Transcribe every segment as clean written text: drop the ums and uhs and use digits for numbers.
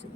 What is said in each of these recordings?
बिना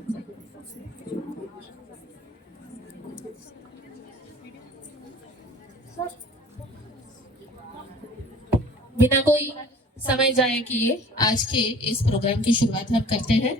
कोई समय जाए किए आज के इस प्रोग्राम की शुरुआत हम करते हैं।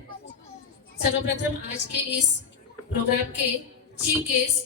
सर्वप्रथम आज के इस प्रोग्राम के chief guest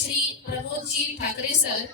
Shri Pramod ji Thackeray sir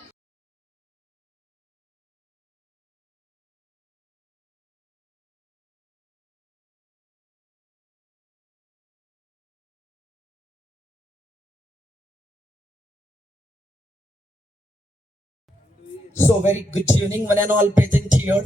So very good evening, one and all present here.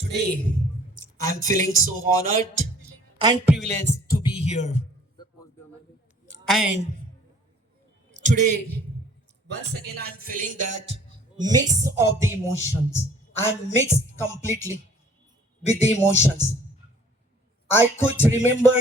Today, I'm feeling so honored and privileged to be here. And today, once again, I'm feeling that mix of the emotions. I'm mixed completely with the emotions. I could remember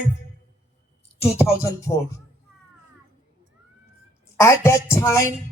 2004. At that time,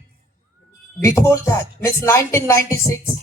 before that, means 1996,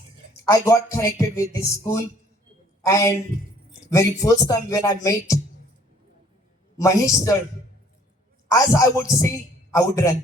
I got connected with this school, and very first time when I met Mahesh sir, as I would see, I would run.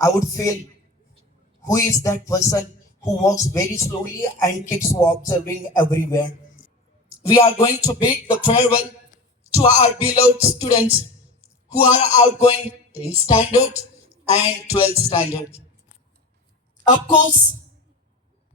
I would feel who is that person who walks very slowly and keeps observing everywhere. We are going to bid the farewell to our beloved students who are outgoing 10th standard and 12th standard. Of course,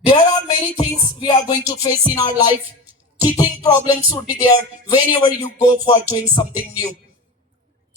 there are many things we are going to face in our life. Teething problems would be there whenever you go for doing something new.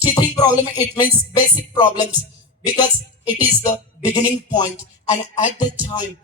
Teething problem, it means basic problems because it is the beginning point, and at that time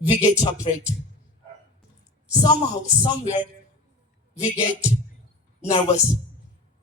we get afraid. Somehow, somewhere, we get nervous.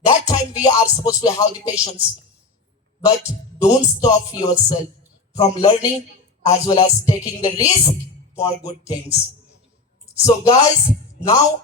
That time we are supposed to have the patience, but don't stop yourself from learning as well as taking the risk for good things. So, guys, now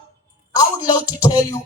I would love to tell you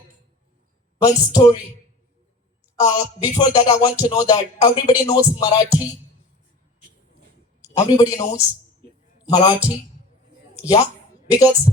one story. Before that, I want to know that everybody knows Marathi. Everybody knows Marathi. Yeah, because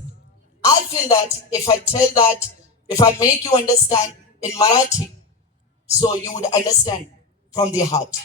I feel that if I tell that, if I make you understand in Marathi, so you would understand from the heart.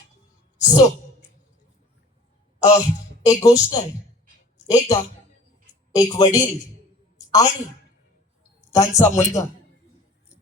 So, एक गोष्ट आहे. एकदा एक वडील आणि त्यांचा मुलगा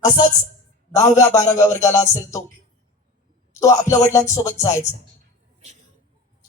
असाच 10व्या 12व्या वर्गाला असेल तो तो आपल्या वडिलांसोबत जायचा.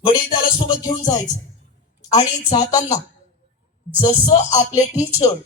वडील त्याला सोबत घेऊन जायचा आणि जाताना जसं आपले टीचर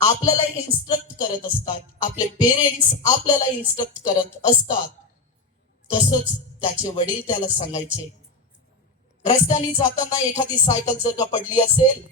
आपल्याला इन्स्ट्रक्ट करत असतात, आपले पेरेंट्स आपल्याला इन्स्ट्रक्ट करत असतात, तसंच त्याचे वडील त्याला सांगायचे. रस्त्याने जाताना एखादी सायकल जर का पडली असेल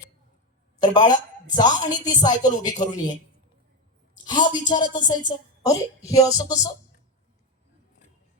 तर बाळा जा आणि ती सायकल उभी करून ये. हा विचारत असायचा, अरे हे असं कसं,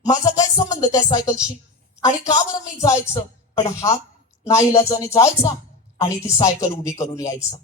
माझा काय संबंध त्या सायकलशी आणि का बरं मी जायचं. पण हा नाईलाजाने जायचा आणि ती सायकल उभी करून यायचा.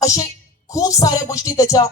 असे खूप साऱ्या गोष्टी त्याच्या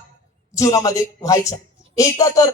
जीवनामध्ये व्हायच्या. एकदा तर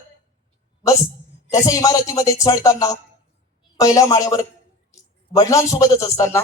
बस त्याच्या इमारतीमध्ये चढताना पहिल्या माळ्यावर वडिलांसोबतच असताना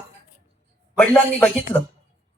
वडिलांनी बघितलं,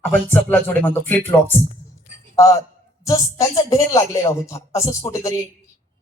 आपण चपला जोडे म्हणतो फ्लिप फ्लॉप्स, जस्ट त्यांचा ढेर लागलेला होता. असंच कुठेतरी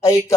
एक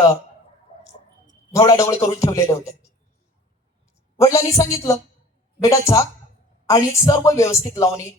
ढवळाढवळ करून ठेवलेले होते. वडिलांनी सांगितलं, बेटा जा आणि सर्व व्यवस्थित लावून ये.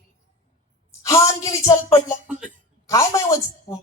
हा आणखी विचारत पडला, काय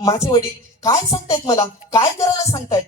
माझे वडील काय सांगतायत, मला काय करायला सांगतायत.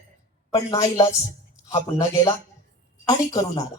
पण नाईलाज हा पुन्हा गेला आणि करून आला.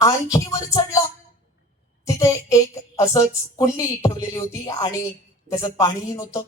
आणखी वर चढला, तिथे एक असंच कुंडी ठेवलेली होती आणि त्याच्यात पाणीही नव्हतं,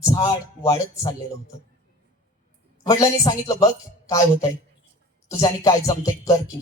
झाड वाढत चाललेलं होतं. वडिलांनी सांगितलं, बघ काय होत आहे, तुझ्याने काय जमतंय कर की.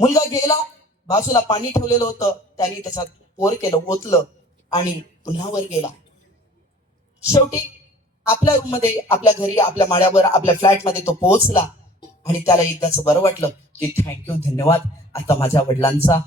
मुलगा गेला, बाजूला पाणी ठेवलेलं होतं, त्यांनी त्याच्यात वर केलं, ओतलं आणि पुन्हा वर गेला. शेवटी आपल्या रूम मध्ये, आपल्या घरी, आपल्या माळ्यावर, आपल्या फ्लॅट मध्ये तो पोहोचला आणि त्याला एकदाच बरं वाटलं की थँक्यू, धन्यवाद, आता माझ्या वडिलांचा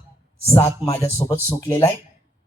साथ माझ्यासोबत सुटलेला आहे,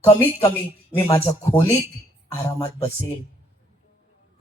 कमीत कमी मी माझ्या खोलीत आरामात बसेल.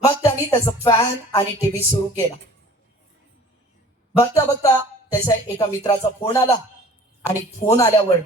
मग त्यांनी त्याचा फॅन आणि टीव्ही सुरू केला. बघता बघता त्याच्या एका मित्राचा फोन आला आणि फोन आल्यावर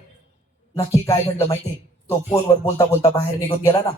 नक्की काय घडलं माहितीये, तो फोनवर बोलता बोलता बाहेर निघून गेला ना.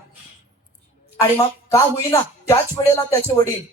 आणि मग का होईना त्याच वेळेला त्याचे वडील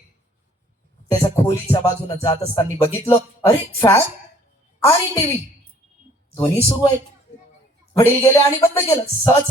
त्याच्या खोलीच्या बाजूने जात असताना बघितलं, अरे फॅन आणि टीव्ही दोन्ही सुरू आहेत. वडील गेले आणि बंद केलं. सहज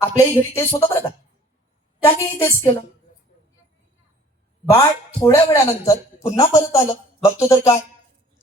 आपल्याही घरी तेच होतं बरं का, त्यांनीही तेच केलं. बाळ थोड्या वेळानंतर पुन्हा परत आलं. बघतो तर काय,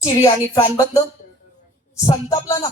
टीव्ही आणि फॅन बंद. संतापला ना,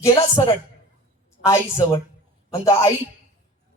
गेला सरळ आई जवळ. म्हणता, आई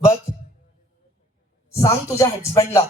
बघ, सांग तुझ्या हजबंडला,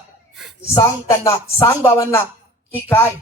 सांग त्यांना, सांग बाबांना की काय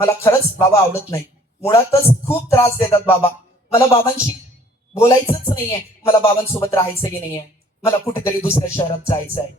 मला खरंच बाबा आवडत नाही. मुळातच खूप त्रास देतात बाबा. मला बाबांशी बोलायचंच नाहीये, मला बाबांसोबत राहायचंही नाहीये, मला कुठेतरी दुसऱ्या शहरात जायचं आहे.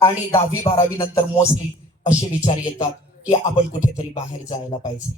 आणि 10वी-12वी नंतर मोस्टली असे विचार येतात की आपण कुठेतरी बाहेर जायला पाहिजे.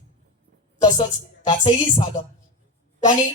तसंच त्याचंही झालं. त्याने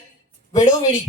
वेळोवेळी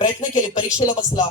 प्रयत्न केले, परीक्षेला बसला,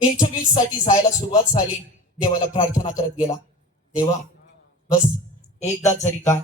इंटरव्ह्यू साठी जायला सुरुवात झाली. देवाला प्रार्थना करत गेला, देवा बस एकदा जरी काय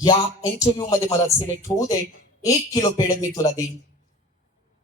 या इंटरव्ह्यू मध्ये मला सिलेक्ट होऊ दे, 1 किलो पेढे मी तुला देईन.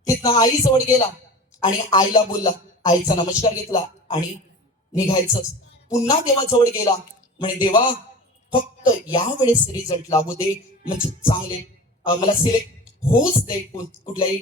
तिथनं आई जवळ गेला आणि आईला बोलला, आईचा नमस्कार घेतला आणि निघायचंच. पुन्हा देवाजवळ गेला, म्हणे देवा फक्त या वेळेस रिझल्ट लागू दे, म्हणजे चांगले मला सिलेक्ट होऊच दे कुठल्याही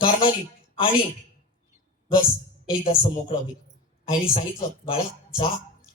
कारणाने, आणि बस एकदाच मोकळा होईल. आईने सांगितलं, बाळा जा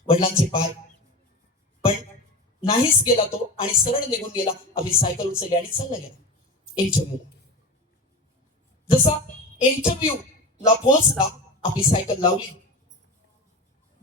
वडिलांचे पाय. पण नाहीच गेला तो आणि सरळ निघून गेला. आपली सायकल उचलली आणि चालला गेला इंटरव्ह्यूला. जसा इंटरव्ह्यू ला पोहोचला, आपली सायकल लावली,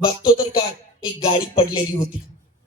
बघतो तर काय, एक गाडी पडलेली होती.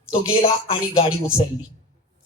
तो गेला आणि गाडी उचलली,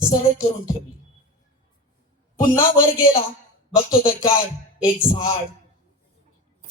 सरळ करून ठेवली. पुन्हा वर गेला, बघतो तर काय, एक झाड,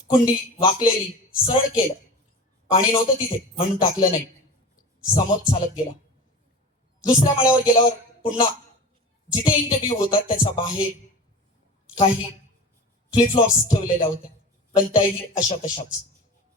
कुंडी वाकलेली, सरळ केलं. पाणी नव्हतं तिथे म्हणून टाकलं नाही, समोर चालत गेला. दुसऱ्या माळ्यावर गेल्यावर पुन्हा जिथे इंटरव्ह्यू होता त्याच्या बाहेर काही फ्लिपफ्लॉप्स ठेवलेल्या होत्या, पण त्याही अशा तशाच.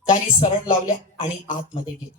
त्याने सरळ लावल्या आणि आतमध्ये गेला.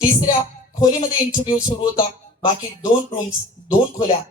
तिसऱ्या खोलीमध्ये इंटरव्ह्यू सुरू होता. बाकी 2 रूम्स, 2 खोल्या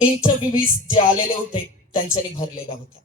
इंटरव्ह्यूज जे आलेले होते त्यांच्यानी भरलेल्या होत्या.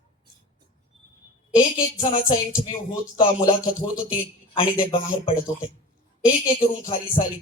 एक जणाचा इंटरव्ह्यू होत होता, मुलाखत होत होती आणि ते बाहेर पडत होते. एक रूम खाली झाली.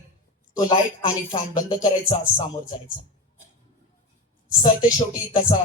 तो लाईट आणि फॅन बंद करायचा, समोर जायचा. सर ते शेवटी त्याचा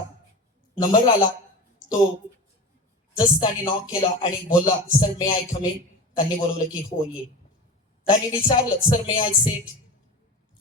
नंबर आला. तो जस्ट त्याने नॉक केला आणि बोलला, sir may I come in. त्यांनी बोलवलं की हो ये. त्यांनी विचारलं, सर मे आय सीट.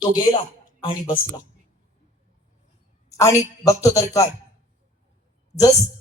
तो गेला आणि बसला. आणि बघतो तर काय, जस्ट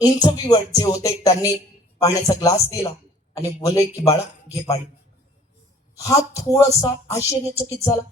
इंटरव्ह्यूवर जे होते त्यांनी पाण्याचा ग्लास दिला आणि बोलले की बाळा घे पाणी. हा थोडासा आश्चर्यचकित झाला,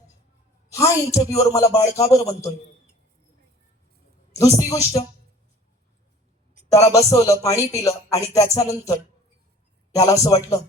हा इंटरव्ह्यूवर मला बाळ का बरं म्हणतोय. दुसरी गोष्ट, त्याला बसवलं, पाणी पिलं आणि त्याच्यानंतर त्याला असं वाटलं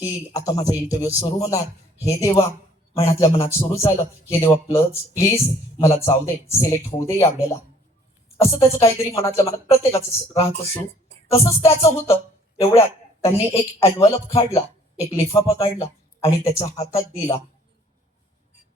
की आता माझा इंटरव्ह्यू सुरू होणार. हे देवा मनातल्या मनात सुरू झालं, हे देवा प्लीज मला जाऊ दे, सिलेक्ट होऊ दे यावेळेला. असं त्याचं काहीतरी मनातल्या मनात प्रत्येकाचं राहत असू. तसंच त्याचं होतं. एवढ्यात त्यांनी एक एनव्हलप काढला, एक लिफाफा काढला आणि त्याच्या हातात दिला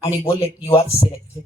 आणि बोलले, यू आर सिलेक्टेड.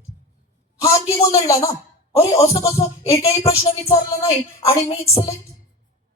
हा आणखी गोंधळला ना, अरे असं कसं, एकही प्रश्न विचारला नाही आणि मी सिलेक्ट,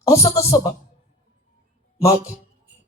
असं कसं बा. मग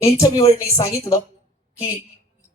इंटरव्ह्यूअरनी सांगितलं की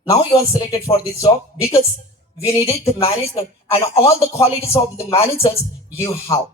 now you are selected for this job because we needed the management and all the qualities of the managers you have.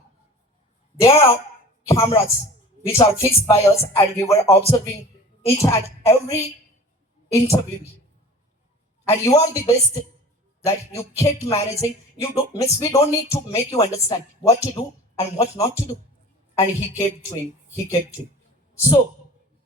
There are cameras which are fixed by us and we were observing each and every interview. And you are the best that you kept managing. You don't, miss, we don't need to make you understand what to do and what not to do. And he kept doing, he kept doing. So,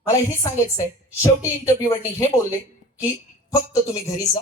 मला हे सांगायचं आहे, शेवटी इंटरव्ह्यूअरनी हे बोलले की फक्त तुम्ही घरी जा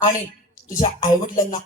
आणि तुझ्या आईवडिलांना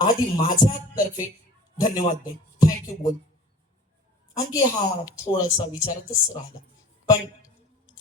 आधी माझ्यातर्फे धन्यवाद दे, थँक्यू बोल. आणखी हा थोडासा विचारातच राहिला, पण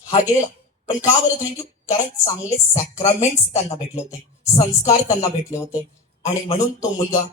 हा गेला. पण का बरं थँक्यू, कारण चांगले सॅक्रामेंट्स त्यांना भेटले होते, संस्कार त्यांना भेटले होते. आणि म्हणून तो मुलगा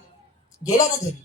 गेला ना घरी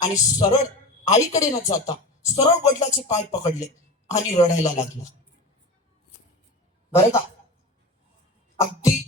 आणि सरळ आईकडे न जाता सरळ वडिलाचे पाय पकडले आणि रडायला लागला. बरं का, अगदी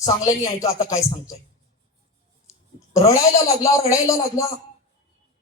चांगल्याने ऐका आता काय सांगतोय. रडायला लागला.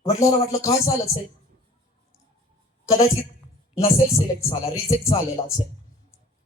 वडिलांना वाटलं काय झालं असेल, कदाचित नसेल सिलेक्ट झाला, रिजेक्ट झालेला असेल.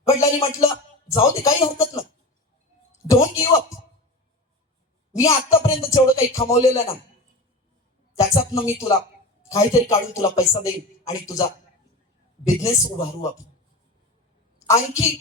वडिलांनी म्हटलं जाऊ दे, काही हरकत नाही, डोंट गिव्ह अप. मी आतापर्यंत जेवढं काही कमवलेलं ना, त्याच्यातनं मी तुला काहीतरी काढून तुला पैसा देईन आणि तुझा बिझनेस उभारू आपण. आणखी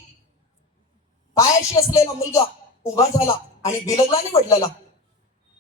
पायाशी असलेला मुलगा उभा झाला आणि बिलगला नाही वडिलाला,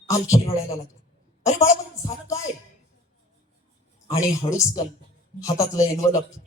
आणखी रडायला लागला. अरे बाळा, पण झालं काय? आणि हळूचकन हातातलं एनवलप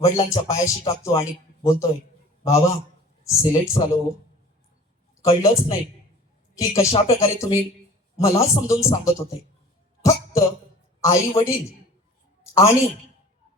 वडिलांच्या पायाशी टाकतो आणि बोलतोय, बाबा सिलेक्ट झालो, कळलंच नाही की कशा प्रकारे तुम्ही मला समजून सांगत होते. फक्त आई वडील आणि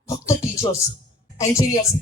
फक्त टीचर्स, इंजिनियर्स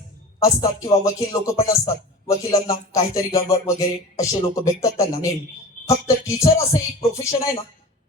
असतात किंवा वकील लोक पण असतात, वकिलांना काहीतरी गडबड वगैरे असे लोक भेटतात त्यांना नेहमी. फक्त टीचर असं एक प्रोफेशन आहे ना,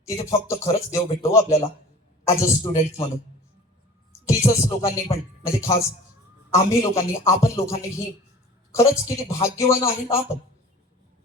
तिथे फक्त खरंच देव भेटतो आपल्याला ऍज अ स्टुडंट म्हणून. टीचर्स लोकांनी पण, म्हणजे खास आम्ही लोकांनी, आपण लोकांनी ही खरंच किती भाग्यवान आहे ना आपण,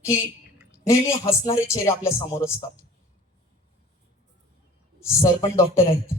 की नेहमी हसणारे चेहरे आपल्या समोर असतात. सर पण डॉक्टर आहेत,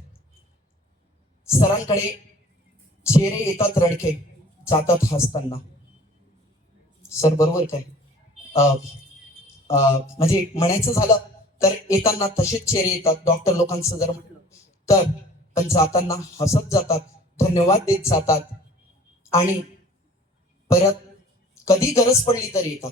सरांकडे चेहरे येतात रडके, जातात हसताना. सर बरोबर काय? म्हणजे म्हणायचं झालं तर येताना तसेच चेहरे येतात डॉक्टर लोकांचं जर म्हटलं तर, पण जाताना हसत जातात, धन्यवाद देत जातात आणि परत कधी गरज पडली तर येतात.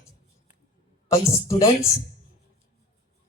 पण स्टुडंट्स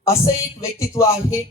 असं एक व्यक्तित्व आहे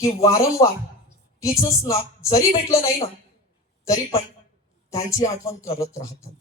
की वारंवार टीचर्सना जरी भेटलं नाही ना, तरी पण त्यांची आठवण करत राहतात.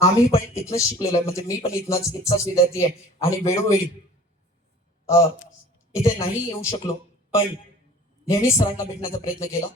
आम्ही पण इथनच शिकलेलो आहे, म्हणजे मी पण इथचाच विद्यार्थी आहे आणि वेळोवेळी इथे नाही येऊ शकलो, पण नेहमी सरांना भेटण्याचा प्रयत्न केला.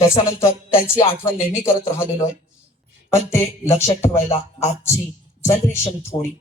त्याच्यानंतर त्यांची आठवण नेहमी करत राहिलेलो आहे. पण ते लक्षात ठेवायला आजची जनरेशन थोडी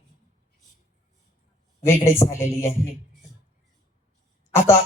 वेगळी झालेली आहे. आता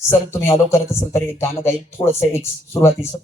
सर तुम्ही अलो करत असेल तर एक गाणं गाईल, थोडस एक सुरुवातीचं.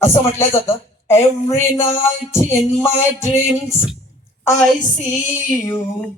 असं म्हटलं जातं, every night in my dreams I see you,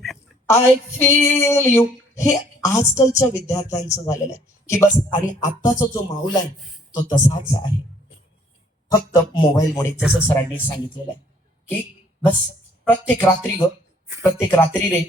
I feel you. हे आजकालच्या विद्यार्थ्यांचं झालेलं आहे की बस, आणि आत्ताचा जो माहोल आहे तो तसाच आहे, फक्त मोबाईलमुळे, जसं सरांनी सांगितलेलं आहे की बस प्रत्येक रात्री रे,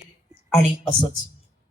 आणि असंच.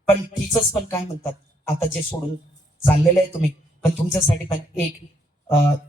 पण टीचर्स पण काय म्हणतात, आता जे सोडून चाललेलं आहे तुम्ही, पण तुमच्यासाठी पण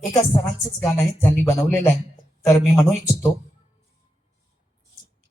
एका सरांचंच गाणं आहे, त्यांनी बनवलेलं आहे, तर मी म्हणू इच्छितो.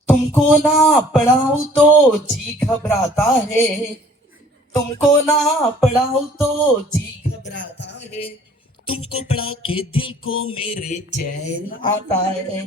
तुमको ना पढ़ाऊं तो जी घबराता है, तुमको ना पढ़ाऊं तो जी घबराता है, तुमको पढ़ा के दिल को मेरे चैन आता है,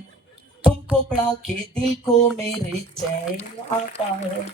तुमको पढ़ा के दिल को मेरे चैन आता है.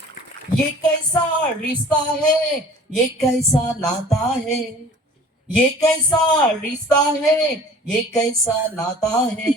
ये कैसा रिश्ता है, ये कैसा नाता है, ये कैसा रिश्ता है, ये कैसा नाता है,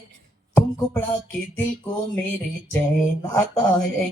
तुमको पढ़ा के दिल को मेरे चैन आता है.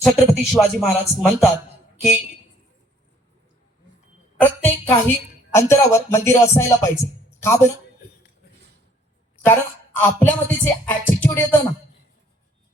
छत्रपती शिवाजी महाराज म्हणतात की प्रत्येक काही अंतरावर मंदिर असायला पाहिजे. का बरं? कारण आपल्यामध्ये जे ऍटिट्यूड येतं ना,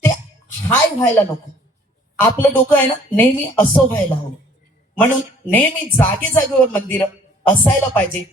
ते हाय व्हायला नको. आपलं डोकं आहे ना नेहमी असं व्हायला हवं, म्हणून नेहमी जागेवर मंदिर असायला पाहिजे.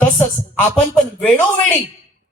तसंच आपण पण वेळोवेळी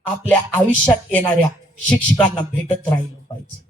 आपल्या आयुष्यात येणाऱ्या शिक्षकांना भेटत राहिलं पाहिजे.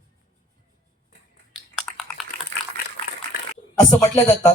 असं म्हटलं जातं,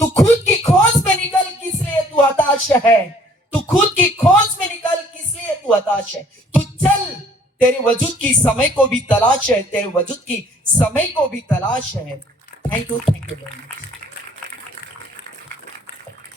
तू खुद की खोज में निकल किस लिए तू हताश है, तू खुद की खोज में निकल किस लिए तू हताश है, तू चल तेरे वजूद की समय को भी तलाश है, तेरे वजूद की समय को भी तलाश है. Thank you very much.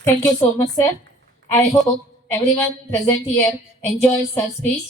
Thank you so much, sir. I hope everyone present here enjoyed sir's speech.